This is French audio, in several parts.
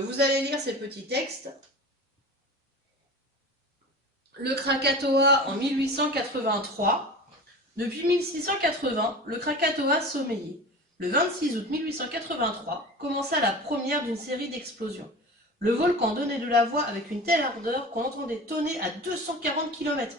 Vous allez lire ces petits textes. Le Krakatoa en 1883. Depuis 1680, le Krakatoa sommeillait. Le 26 août 1883 commença la première d'une série d'explosions. Le volcan donnait de la voix avec une telle ardeur qu'on entendait tonner à 240 km.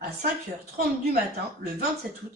À 5h30 du matin, le 27 août,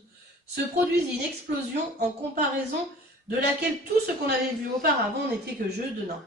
se produisit une explosion en comparaison de laquelle tout ce qu'on avait vu auparavant n'était que jeu de nains.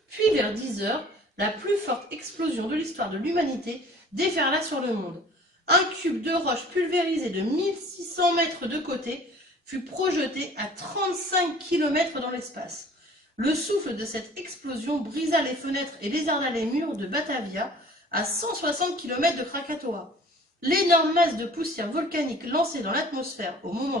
Puis vers 10h, la plus forte explosion de l'histoire de l'humanité déferla sur le monde. Un cube de roche pulvérisé de 1600 mètres de côté fut projeté à 35 km dans l'espace. Le souffle de cette explosion brisa les fenêtres et lézarda les murs de Batavia à 160 km de Krakatoa. L'énorme masse de poussière volcanique lancée dans l'atmosphère au moment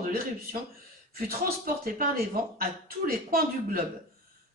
de l'éruption fut transportée par les vents à tous les coins du globe.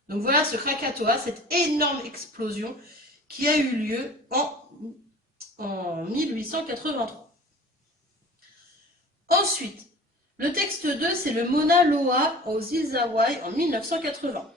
Donc voilà ce Krakatoa, cette énorme explosion qui a eu lieu en 1883. Ensuite, le texte 2, c'est le Mauna Loa aux îles Hawaï en 1980.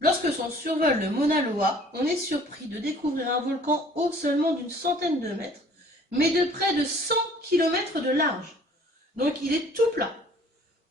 Lorsque son survole le Mauna Loa, on est surpris de découvrir un volcan haut seulement d'une centaine de mètres, mais de près de 100 km de large. Donc il est tout plat.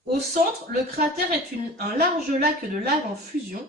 Au centre, le cratère est un large lac de lave en fusion.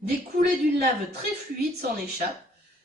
Des coulées d'une lave très fluide s'en échappent.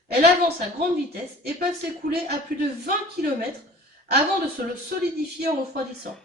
Elles avancent à grande vitesse et peuvent s'écouler à plus de 20 km avant de se solidifier en refroidissant.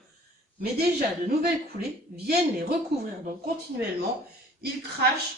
Mais déjà, de nouvelles coulées viennent les recouvrir. Donc continuellement, ils crachent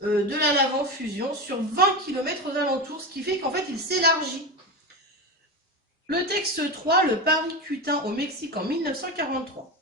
de la lave en fusion sur 20 km aux alentours, ce qui fait qu'en fait, il s'élargit. Le texte 3, le Paricutin au Mexique en 1943.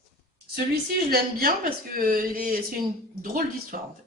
Celui-ci, je l'aime bien parce que c'est une drôle d'histoire en fait.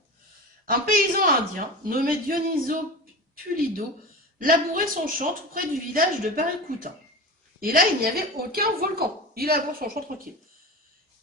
Un paysan indien, nommé Dioniso Pulido, labourait son champ tout près du village de Paricutin. Et là, il n'y avait aucun volcan. Il laboure son champ tranquille.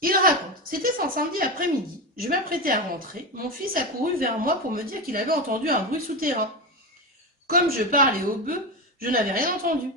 Il raconte, c'était un samedi après-midi, je m'apprêtais à rentrer, mon fils a couru vers moi pour me dire qu'il avait entendu un bruit souterrain. Comme je parlais au bœuf, je n'avais rien entendu.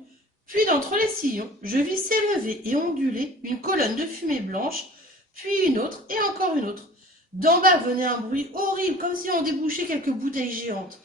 Puis d'entre les sillons, je vis s'élever et onduler une colonne de fumée blanche, puis une autre et encore une autre. D'en bas venait un bruit horrible, comme si on débouchait quelques bouteilles géantes.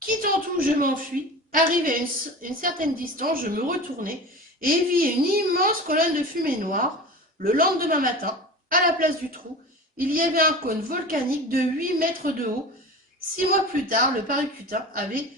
Quittant tout, je m'enfuis. Arrivé à une certaine distance, je me retournai et vis une immense colonne de fumée noire. Le lendemain matin, à la place du trou, il y avait un cône volcanique de 8 mètres de haut. 6 mois plus tard, le Paricutin avait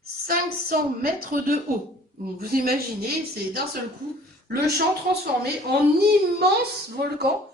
500 mètres de haut. Vous imaginez, c'est d'un seul coup le champ transformé en immense volcan.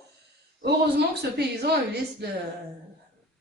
Heureusement que ce paysan a eu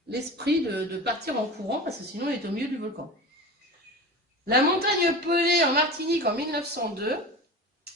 l'esprit de partir en courant, parce que sinon il est au milieu du volcan. La montagne Pelée en Martinique en 1902,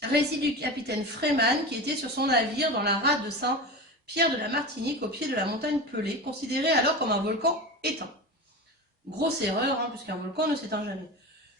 récit du capitaine Freeman qui était sur son navire dans la rade de Saint-Pierre de la Martinique au pied de la montagne Pelée, considérée alors comme un volcan éteint. Grosse erreur, puisqu'un volcan ne s'éteint jamais.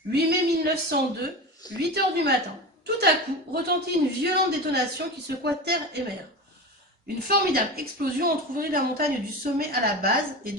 8 mai 1902, 8 h du matin. Tout à coup, retentit une violente détonation qui secoua terre et mer. Une formidable explosion entrouvrit la montagne du sommet à la base et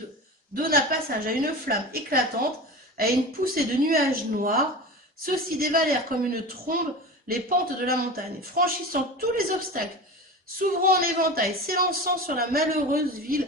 donna passage à une flamme éclatante, à une poussée de nuages noirs. Ceux-ci dévalèrent comme une trombe les pentes de la montagne, franchissant tous les obstacles, s'ouvrant en éventail, s'élançant sur la malheureuse ville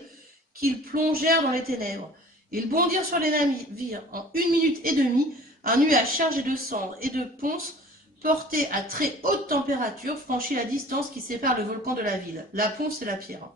qu'ils plongèrent dans les ténèbres. Ils bondirent sur les navires. En 1 minute et demie, un nuage chargé de cendres et de ponce, porté à très haute température, franchit la distance qui sépare le volcan de la ville, la ponce et la pierre,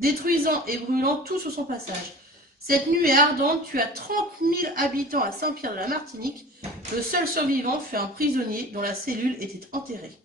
détruisant et brûlant tout sur son passage. Cette nuée ardente tua 30 000 habitants à Saint-Pierre de la Martinique. Le seul survivant fut un prisonnier dont la cellule était enterrée.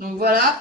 Donc voilà,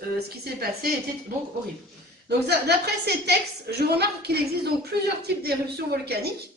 ce qui s'est passé était donc horrible. Donc d'après ces textes, je remarque qu'il existe donc plusieurs types d'éruptions volcaniques.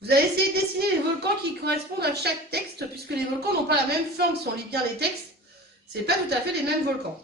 Vous allez essayer de dessiner les volcans qui correspondent à chaque texte, puisque les volcans n'ont pas la même forme si on lit bien les textes. Ce n'est pas tout à fait les mêmes volcans.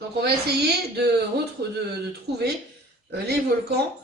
Donc on va essayer de trouver les volcans.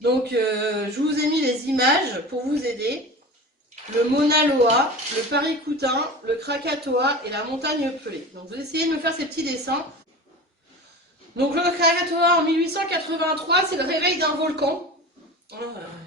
Donc je vous ai mis les images pour vous aider. Le Mauna Loa, le Paricutin, le Krakatoa et la montagne Pelée. Donc vous essayez de me faire ces petits dessins. Donc le Krakatoa en 1883, c'est le réveil d'un volcan.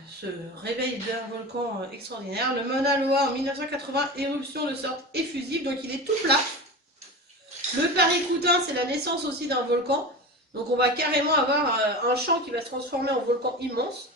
Ce réveil d'un volcan extraordinaire. Le Mauna Loa en 1980, éruption de sorte effusive, donc il est tout plat. Le Paricutin, c'est la naissance aussi d'un volcan. Donc on va carrément avoir un champ qui va se transformer en volcan immense.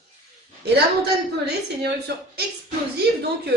Et la montagne Pelée, c'est une éruption explosive, donc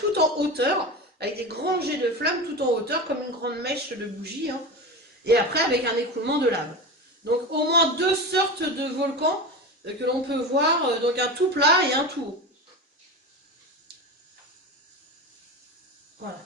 tout en hauteur, avec des grands jets de flammes tout en hauteur, comme une grande mèche de bougie, hein, et après avec un écoulement de lave. Donc au moins deux sortes de volcans que l'on peut voir, donc un tout plat et un tout haut. Voilà.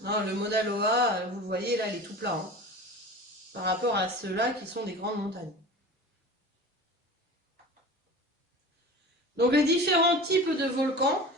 Non, le Mauna Loa, vous le voyez là, il est tout plat, hein, par rapport à ceux-là qui sont des grandes montagnes. Donc les différents types de volcans.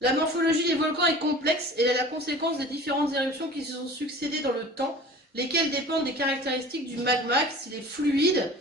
La morphologie des volcans est complexe et elle est la conséquence des différentes éruptions qui se sont succédées dans le temps, lesquelles dépendent des caractéristiques du magma, s'il est fluide,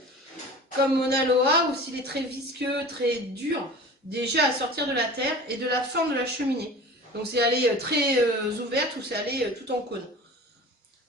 comme Mauna Loa, ou s'il est très visqueux, très dur, déjà à sortir de la terre, et de la forme de la cheminée. Donc c'est aller très ouverte ou c'est aller tout en cône.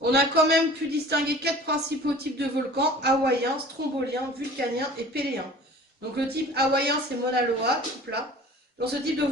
On a quand même pu distinguer 4 principaux types de volcans: hawaïen, strombolien, vulcanien et péléen. Donc le type hawaïen, c'est Mauna Loa, tout plat. Dans ce type de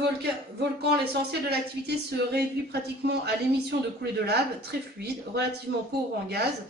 volcan, l'essentiel de l'activité se réduit pratiquement à l'émission de coulées de lave, très fluides, relativement pauvres en gaz.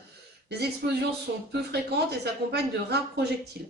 Les explosions sont peu fréquentes et s'accompagnent de rares projectiles.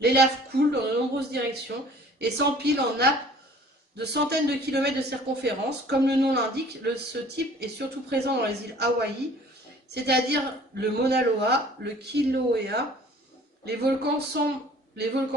Les laves coulent dans de nombreuses directions et s'empilent en nappes de centaines de kilomètres de circonférence. Comme le nom l'indique, ce type est surtout présent dans les îles Hawaï, c'est-à-dire le Mauna Loa, le Kilauea. Les volcans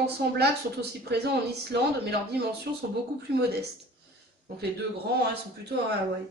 semblables sont aussi présents en Islande, mais leurs dimensions sont beaucoup plus modestes. Donc les deux grands sont plutôt à Hawaï.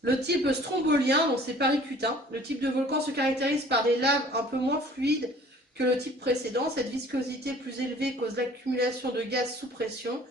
Le type strombolien, donc c'est paricutin. Le type de volcan se caractérise par des laves un peu moins fluides que le type précédent. Cette viscosité plus élevée cause l'accumulation de gaz sous pression.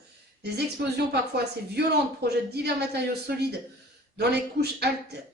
Des explosions parfois assez violentes projettent divers matériaux solides dans les couches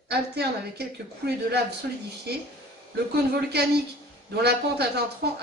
alternes avec quelques coulées de lave solidifiées. Le cône volcanique, dont la pente atteint 30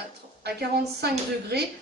à 45 degrés,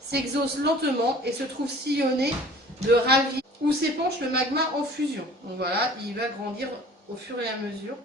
s'exauce lentement et se trouve sillonné de ravis où s'épanche le magma en fusion. Donc voilà, il va grandir au fur et à mesure.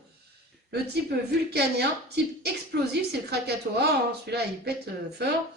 Le type vulcanien, type explosif, c'est le Krakatoa, hein, celui-là il pète fort.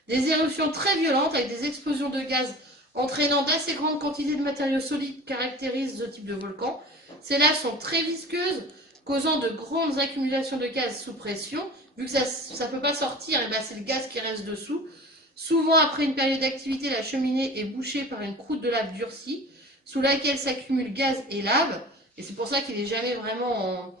Des éruptions très violentes avec des explosions de gaz entraînant d'assez grandes quantités de matériaux solides caractérisent ce type de volcan. Ces laves sont très visqueuses, causant de grandes accumulations de gaz sous pression. Vu que ça ne peut pas sortir, et c'est le gaz qui reste dessous. Souvent, après une période d'activité, la cheminée est bouchée par une croûte de lave durcie, sous laquelle s'accumulent gaz et lave. Et c'est pour ça qu'il n'est jamais vraiment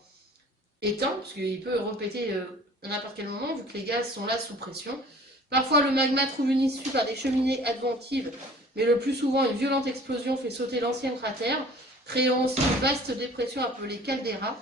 éteint, parce qu'il peut repéter à n'importe quel moment, vu que les gaz sont là sous pression. Parfois, le magma trouve une issue par des cheminées adventives, mais le plus souvent, une violente explosion fait sauter l'ancien cratère, créant aussi une vaste dépression appelée caldeira,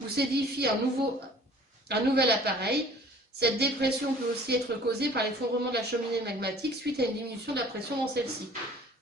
où s'édifie un nouvel appareil. Cette dépression peut aussi être causée par l'effondrement de la cheminée magmatique suite à une diminution de la pression dans celle-ci.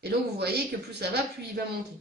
Et donc vous voyez que plus ça va, plus il va monter.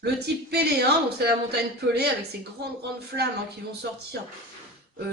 Le type péléen, donc c'est la montagne Pelée avec ses grandes flammes qui vont sortir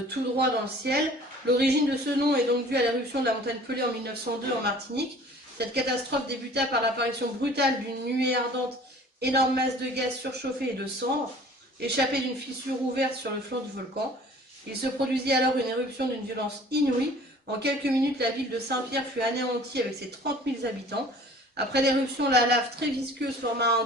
tout droit dans le ciel. L'origine de ce nom est donc due à l'éruption de la montagne Pelée en 1902 en Martinique. Cette catastrophe débuta par l'apparition brutale d'une nuée ardente, énorme masse de gaz surchauffé et de cendres, échappée d'une fissure ouverte sur le flanc du volcan. Il se produisit alors une éruption d'une violence inouïe. En quelques minutes, la ville de Saint-Pierre fut anéantie avec ses 30 000 habitants. Après l'éruption, la lave très visqueuse forma un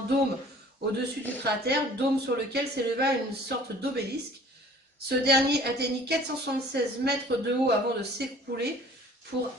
dôme au-dessus du cratère, dôme sur lequel s'éleva une sorte d'obélisque. Ce dernier atteignit 476 mètres de haut avant de s'écrouler pour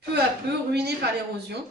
peu à peu ruiné par l'érosion.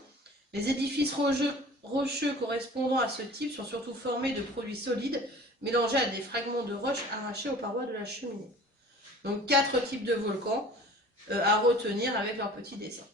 Les édifices rocheux correspondant à ce type sont surtout formés de produits solides mélangés à des fragments de roches arrachés aux parois de la cheminée. Donc 4 types de volcans à retenir avec leur petit dessin.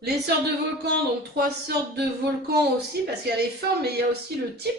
Les sortes de volcans, donc 3 sortes de volcans aussi, parce qu'il y a les formes, mais il y a aussi le type.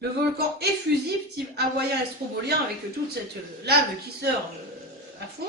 Le volcan effusif, type hawaïen et strombolien, avec toute cette lave qui sort à fond.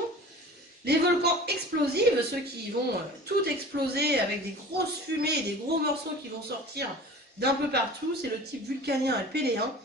Les volcans explosifs, ceux qui vont tout exploser avec des grosses fumées et des gros morceaux qui vont sortir d'un peu partout, c'est le type vulcanien et péléen.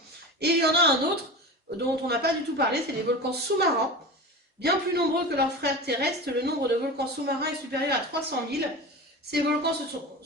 Et il y en a un autre dont on n'a pas du tout parlé, c'est les volcans sous-marins. Bien plus nombreux que leurs frères terrestres, le nombre de volcans sous-marins est supérieur à 300 000. Ces volcans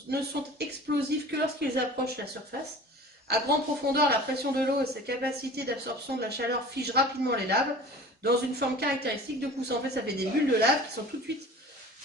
ne sont explosifs que lorsqu'ils approchent la surface. À grande profondeur, la pression de l'eau et sa capacité d'absorption de la chaleur figent rapidement les laves dans une forme caractéristique de coussin. En fait, ça fait des bulles de lave qui sont tout de suite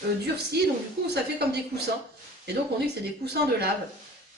durcies, donc du coup, ça fait comme des coussins. Et donc, on dit que c'est des coussins de lave.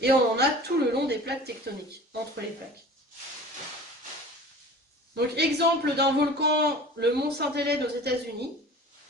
Et on en a tout le long des plaques tectoniques, entre les plaques. Donc, exemple d'un volcan, le mont Sainte-Hélène aux États-Unis.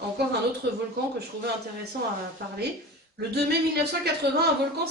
Encore un autre volcan que je trouvais intéressant à parler. Le 2 mai 1980, un volcan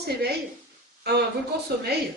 sommeille.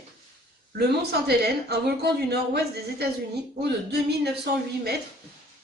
Le mont Sainte-Hélène, un volcan du nord-ouest des États-Unis, haut de 2908 mètres,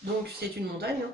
donc c'est une montagne, hein,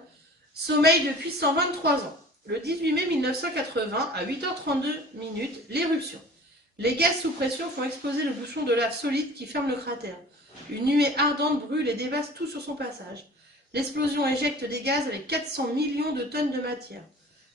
sommeille depuis 123 ans. Le 18 mai 1980, à 8h32 minutes, l'éruption. Les gaz sous pression font exploser le bouchon de lave solide qui ferme le cratère. Une nuée ardente brûle et dévaste tout sur son passage. L'explosion éjecte des gaz avec 400 millions de tonnes de matière.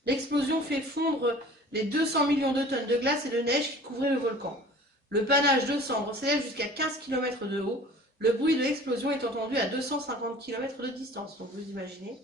L'explosion fait fondre les 200 millions de tonnes de glace et de neige qui couvraient le volcan. Le panache de cendres s'élève jusqu'à 15 km de haut. Le bruit de l'explosion est entendu à 250 km de distance, donc vous imaginez.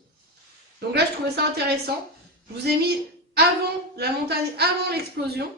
Donc là, je trouvais ça intéressant. Je vous ai mis avant la montagne, avant l'explosion,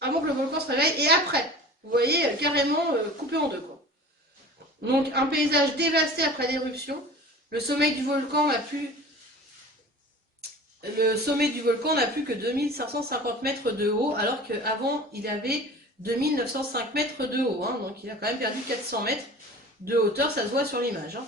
avant que le volcan se réveille, et après. Vous voyez, carrément coupé en deux, quoi. Donc, un paysage dévasté après l'éruption. Le sommet du volcan n'a plus que 2550 mètres de haut, alors qu'avant, il avait 2905 mètres de haut. Hein, donc, il a quand même perdu 400 mètres de hauteur, ça se voit sur l'image. Hein.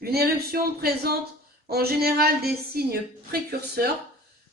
Une éruption présente en général des signes précurseurs,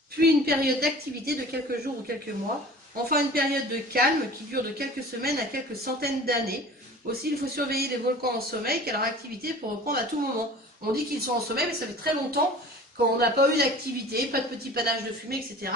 puis une période d'activité de quelques jours ou quelques mois, enfin une période de calme qui dure de quelques semaines à quelques centaines d'années. Aussi, il faut surveiller les volcans en sommeil car leur activité peut reprendre à tout moment. On dit qu'ils sont en sommeil, mais ça fait très longtemps qu'on n'a pas eu d'activité, pas de petits panaches de fumée, etc.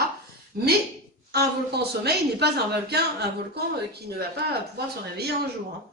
Mais un volcan en sommeil n'est pas un volcan qui ne va pas pouvoir se réveiller un jour. Hein.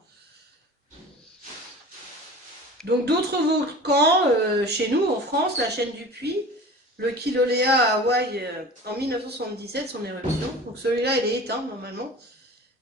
Donc d'autres volcans, chez nous, en France, la chaîne du Puy, le Kilauea à Hawaï en 1977, son éruption. Donc celui-là, il est éteint normalement.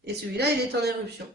Et celui-là, il est en éruption.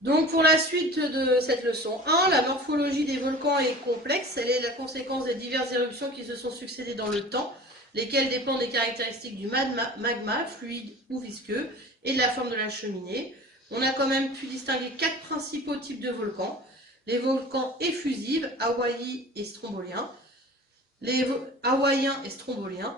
Donc pour la suite de cette leçon 1, la morphologie des volcans est complexe. Elle est la conséquence des diverses éruptions qui se sont succédées dans le temps, lesquelles dépendent des caractéristiques du magma, fluide ou visqueux, et de la forme de la cheminée. On a quand même pu distinguer 4 principaux types de volcans. Les volcans effusifs, hawaïens et stromboliens,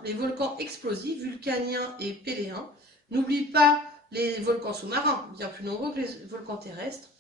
les volcans explosifs, vulcaniens et péléens. N'oublie pas les volcans sous-marins, bien plus nombreux que les volcans terrestres.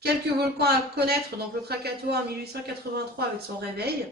Quelques volcans à connaître, donc le Krakatoa en 1883 avec son réveil,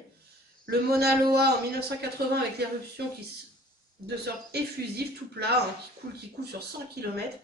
le Mauna Loa en 1980 avec l'éruption de sorte effusive, tout plat, hein, qui coule sur 100 km.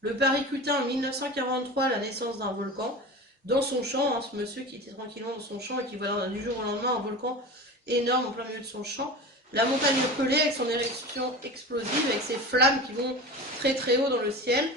Le Paricutin en 1943, la naissance d'un volcan, dans son champ, hein, ce monsieur qui était tranquillement dans son champ et qui voit du jour au lendemain un volcan énorme en plein milieu de son champ. La montagne Pelée avec son éruption explosive, avec ses flammes qui vont très très haut dans le ciel.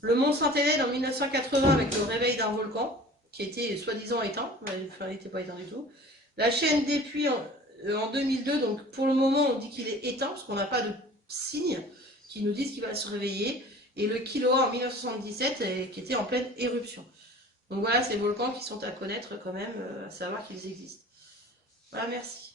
Le mont Sainte-Hélène en 1980 avec le réveil d'un volcan, qui était soi-disant éteint, enfin il n'était pas éteint du tout. La chaîne des Puys en 2002, donc pour le moment on dit qu'il est éteint, parce qu'on n'a pas de signes qui nous disent qu'il va se réveiller. Et le Kilauea en 1977 qui était en pleine éruption. Donc voilà, ces volcans qui sont à connaître quand même, à savoir qu'ils existent. Voilà, merci.